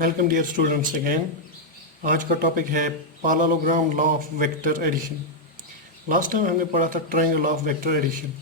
Welcome dear students again. आज का topic है parallelogram law of vector addition. Last time हमने पढ़ा था ट्रायंगल ऑफ वेक्टर एडिशन।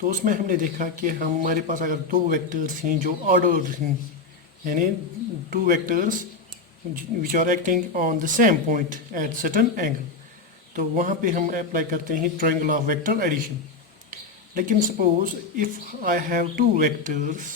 तो उसमें हमने देखा कि हमारे पास अगर दो वेक्टर्स हैं जो ऑर्डर्ड हैं, यानी two vectors which are acting on the same point at certain angle, तो वहाँ पे हम अप्लाई करते हैं ट्रायंगल ऑफ वेक्टर एडिशन। लेकिन suppose if I have two vectors,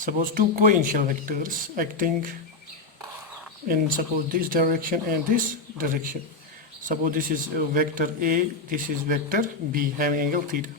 suppose two coinitial vectors acting in suppose this direction and this direction. Suppose this is vector A, this is vector B having angle theta.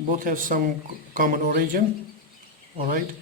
Both have some common origin. Alright,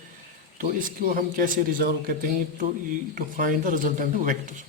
तो इसको हम कैसे resolve करते हैं to find the resultant vector.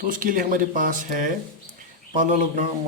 तो उसके लिए हमारे पास है parallelogram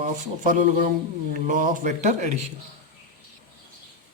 law of vector addition.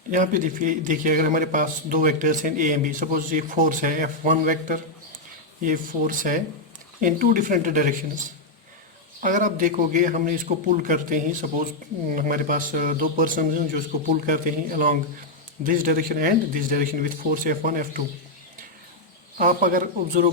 यहाँ पे देखिए अगर हमारे पास दो वेक्टर्स हैं ए एंड बी, सपोज ये फोर्स है F1 वेक्टर, ये फोर्स है इन टू डिफरेंट डायरेक्शंस। अगर आप देखोगे हमने इसको पुल करते हैं, सपोज हमारे पास दो पर्सन हैं जो इसको पुल करते हैं along this direction and this direction with force F1 F2। आप अगर ऑब्जर्व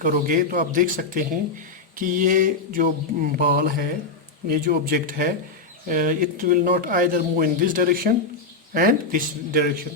करोगे तो आप देख सकते हैं कि ये जो बॉल है, ये जो ऑब्जेक्ट है, it will not either move in this direction and this direction.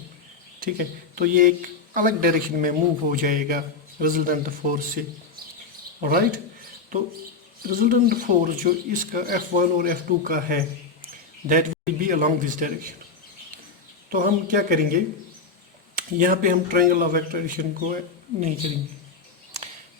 ठीक है, तो ये एक अलग डायरेक्शन में मूव हो जाएगा रिजल्टेंट फोर्स से। राइट, तो रिजल्टेंट फोर्स जो इसका F1 और F2 का है that will B along this direction. तो हम क्या करेंगे, यहाँ पे हम ट्रायंगल ऑफ वेक्टर एडिशन को नहीं करेंगे,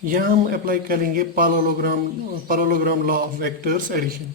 यहाँ हम अप्लाई करेंगे parallelogram law of vectors addition,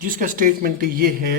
जिसका स्टेटमेंट ये है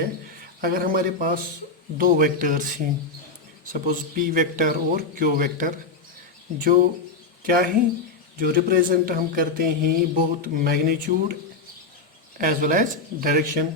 अगर हमारे पास दो वेक्टर्स हैं, सपोज P वेक्टर और Q वेक्टर, जो क्या हैं, जो रिप्रेजेंट हम करते हैं both magnitude as well as direction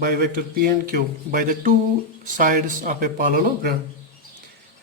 by vector P and Q by the two sides of a parallelogram,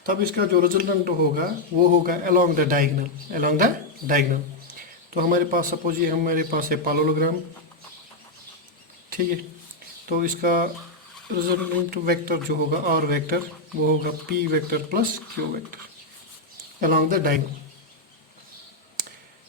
तब इसका जो रिजल्टेंट होगा वो होगा अलोंग द डायगोनल। तो हमारे पास सपोज ये हमारे पास है पैरेललोग्राम, ठीक है, तो इसका रिजल्टेंट वेक्टर जो होगा R वेक्टर वो होगा P vector plus Q vector along the diagonal.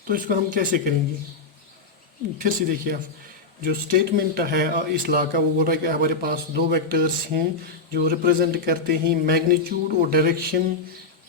तो इसको हम कैसे करेंगे, फिर से देखिए आप, जो स्टेटमेंट है इस लॉ का वो बोल रहा है कि हमारे पास दो वेक्टर्स हैं जो रिप्रेजेंट करते हैं मैग्नीट्यूड और direction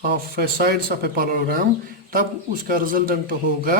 of sides of a parallelogram, तब उसका रिजल्टेंट होगा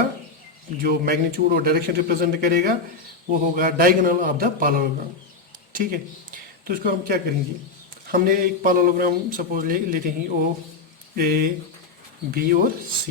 जो मैग्नीट्यूड और डायरेक्शन रिप्रेजेंट करेगा वो होगा डायगोनल ऑफ द पैरेललोग्राम। ठीक है, तो इसको हम क्या करेंगे, हमने एक पैरेललोग्राम सपोज लेते हैं O A B और C,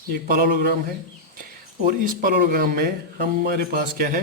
ये एक पैरेललोग्राम है और इस पैरेललोग्राम में हमारे पास क्या है,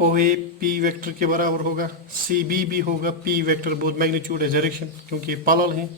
OA P वेक्टर के बराबर होगा, CB भी होगा P vector both magnitude as direction क्योंकि ये पैरेलल है,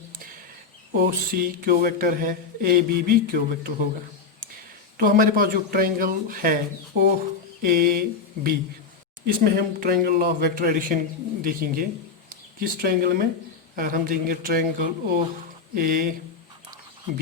OC Q वेक्टर है, AB भी Q वेक्टर होगा। तो हमारे पास जो ट्रायंगल है OAB, इसमें हम ट्रायंगल ऑफ वेक्टर एडिशन देखेंगे। किस ट्रायंगल में, हम देखेंगे ट्रायंगल OAB।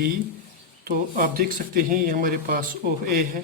तो आप देख सकते हैं ये हमारे पास OA है,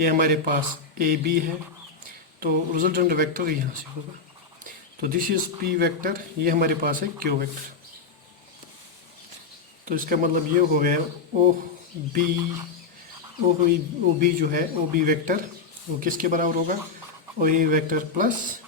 ये हमारे पास AB है, तो रिजल्टेंट वेक्टर यहाँ से होगा। तो दिस इज P वेक्टर, ये हमारे पास है Q वेक्टर। तो इसका मतलब ये हो गया OB जो है OB वेक्टर वो किसके बराबर होगा, OA vector plus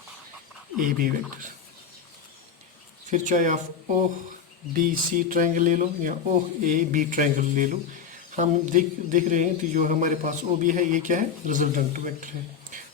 AB vector. फिर चाहे आप OBC ट्रायंगल ले लो या OAB ट्रायंगल ले लो, हम देख रहे हैं कि जो हमारे पास OB है ये क्या है, रिजल्टेंट वेक्टर है।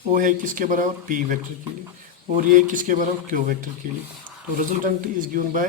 O है किसके बराबर, P वेक्टर के लिए, और ये किसके बराबर, Q वेक्टर के लिए। तो resultant is given by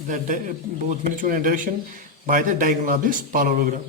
the both magnitude and direction by the diagonal of this parallelogram.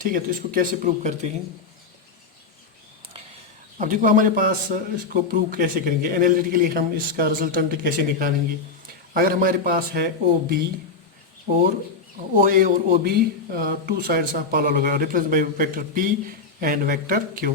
ठीक है, तो इसको कैसे प्रूव करते हैं, अब देखो हमारे पास इसको प्रूव कैसे करेंगे, एनालिटिकली हम इसका रिजल्टेंट कैसे निकालेंगे। अगर हमारे पास है OB और OA और OB to sides of parallelogram represent by vector P and vector Q।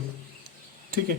ठीक है,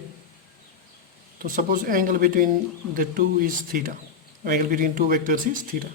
तो suppose angle between the two is theta, angle between two vectors is theta,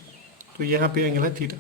तो यहाँ पे एंगल है थीटा।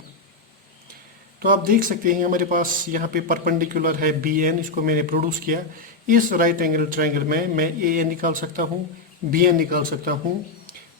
तो आप देख सकते हैं हमारे पास यहाँ पे परपेंडिकुलर है BN, इसको मैंने प्रोड्यूस किया। इस राइट एंगल ट्रायंगल में मैं AN निकाल सकता हूँ, BN निकाल सकता हूँ।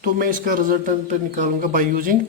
तो मैं इसका रिजल्टेंट निकालूंगा बाय यूजिंग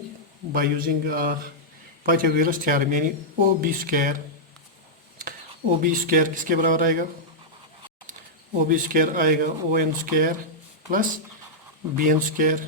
पाइथागोरस थ्योरम, यानी OB square O B square किसके बराबर आएगा, ओ बी स्क्वायर आएगा O N square plus B N square.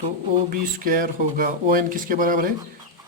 तो ओ बी स्क्वायर होगा ओ एन किसके बराबर है,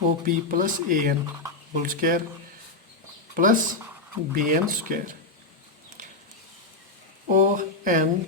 O P plus A N whole square plus B N square. O N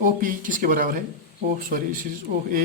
O P किसके बराबर है, O sorry this is O A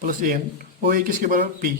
plus A N, O A किसके बराबर P.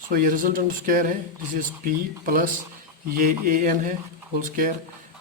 So ये रिजल्टेंट स्क्वायर है, दिस इज पी प्लस ये A N है whole square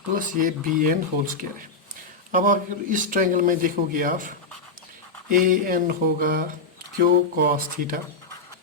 plus ये बी एन होल स्क्वायर है। अब अगर इस ट्रायंगल में देखोगे आप, ए एन होगा क्यू कॉस थीटा,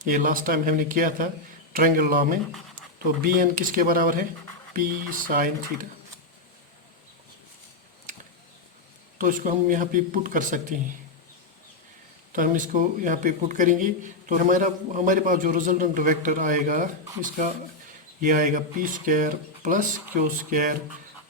ये लास्ट टाइम हमने किया था ट्रायंगल लॉ में। तो बी एन किसके बराबर है, पी साइन थीटा। तो इसको हम यहाँ पे पुट कर सकते हैं, तो हम इसको यहाँ पे पुट करेंगे तो हमारे पास जो रिजल्टेंट वेक्टर आएगा इसका ये आएगा P square plus Q square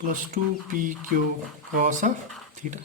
plus 2pq cos theta.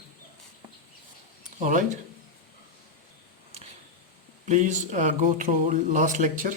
Alright, please go through last lecture,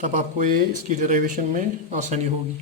तब आपको ये इसकी डेरिवेशन में आसानी होगी।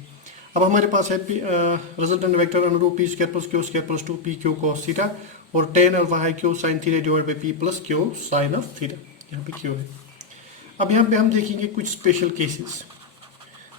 अब हमारे पास है resultant vector under root P square plus Q square plus 2pq cos theta और tan अल्फा है Q sine theta divide by P plus Q sine of theta, यहाँ पे क्यू है। अब यहाँ पे हम देखेंगे कुछ स्पेशल केसेस,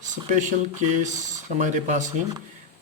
स्पेशल केस हमारे पास हैं।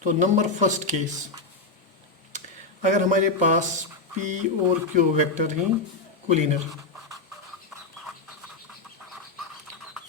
तो नंबर फर्स्ट केस, अगर हमारे पास पी और क्यू वेक्टर हैं कोलिनर,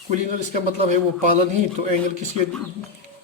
कोलिनर इसका मतलब है वो पालन ही, तो एंगल किसके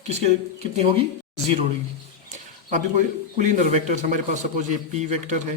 किसके कितनी होगी, 0 डिग्री। अभी कोई कोलिनर वेक्टर हमारे पास, सपोज ये पी वेक्टर है,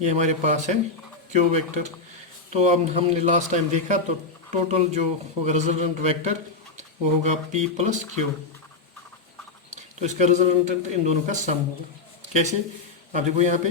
ये हमारे पास है क्यू वेक्टर। तो अब हमने लास्ट टाइम देखा तो टोटल जो होगा रिजल्टेंट वेक्टर वो होगा पी प्लस क्यू, तो इसका रिजल्टेंट इन दोनों का सम होगा। कैसे, आप देखो यहाँ पे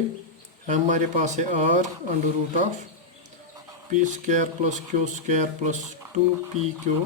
हमारे पास है R under root of P square plus Q square plus 2pq।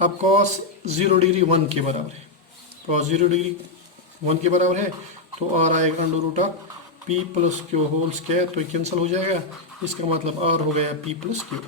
अब कॉस 0 डिग्री 1 के बराबर है, कॉस 0 डिग्री 1 के बराबर है, तो आर आएगा under root of P plus Q whole square, तो कैंसिल हो जाएगा, इसका मतलब आर हो गया पी प्लस क्यू।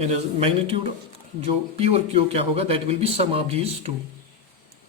मैग्नीट्यूड जो पी और क्यू क्या होगा, that will be sum of these two.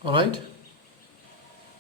Alright,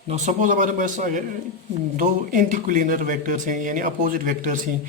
now suppose हमारे पास दो एंटीकोलिनर वेक्टर्स हैं, यानी अपोजिट वेक्टर्स हैं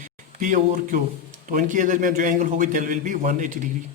पी और क्यू, तो इनके दरमियान जो एंगल होगा that will be 180 degree.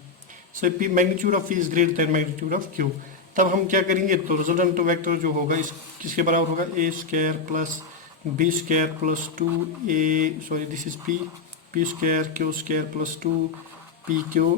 So P magnitude of P is greater than magnitude of Q. तब हम क्या करेंगे, तो रिजल्टेंट वेक्टर जो होगा इस किसके बराबर होगा, A square plus B square plus 2a sorry this is P square Q square plus 2pq,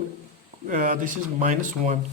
this is -1,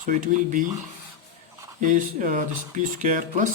so it will be is this p square plus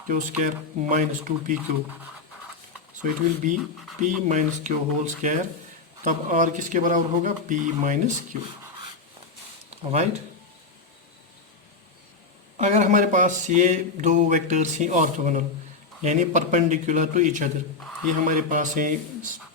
q square minus 2pq, so it will be p minus q whole square। तब r किसके बराबर होगा, p minus q। Right, अगर हमारे पास ये दो vectors हैं orthogonal यानी परपेंडिकुलर टू ईच अदर, ये हमारे पास है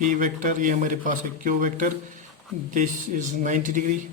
p वेक्टर, ये हमारे पास है q vector, this is 90 degree,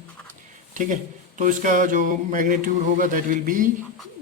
ठीक है। तो इसका जो मैग्नीट्यूड होगा that will be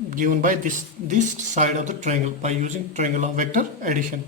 given by this side of the triangle by using triangle of vector addition.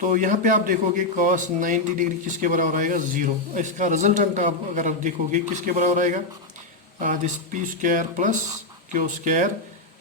तो यहाँ पे आप देखोगे cos 90 डिग्री किसके बराबर आएगा, 0। इसका रिजल्टेंट आप अगर आप देखोगे किसके बराबर आएगा, this P square plus Q square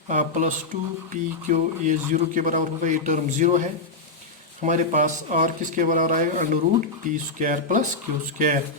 plus 2pq, ये 0 के बराबर होगा, ये टर्म 0 है। हमारे पास r किसके बराबर आएगा, under root P square plus Q square.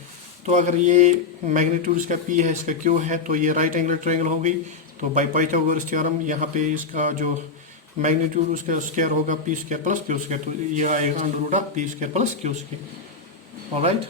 तो अगर ये मैग्नीट्यूड इसका p है, इसका q है, तो ये राइट एंगल ट्रायंगल हो गई। तो बाय पाइथागोरस थ्योरम यहाँ पे इसका जो मैग्नीट्यूड उसका स्क्वायर होगा P square plus Q square, तो ये आएगा under root of P square plus Q square. Alright,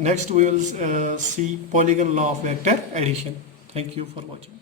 next we will see polygon law of vector addition. Thank you for watching.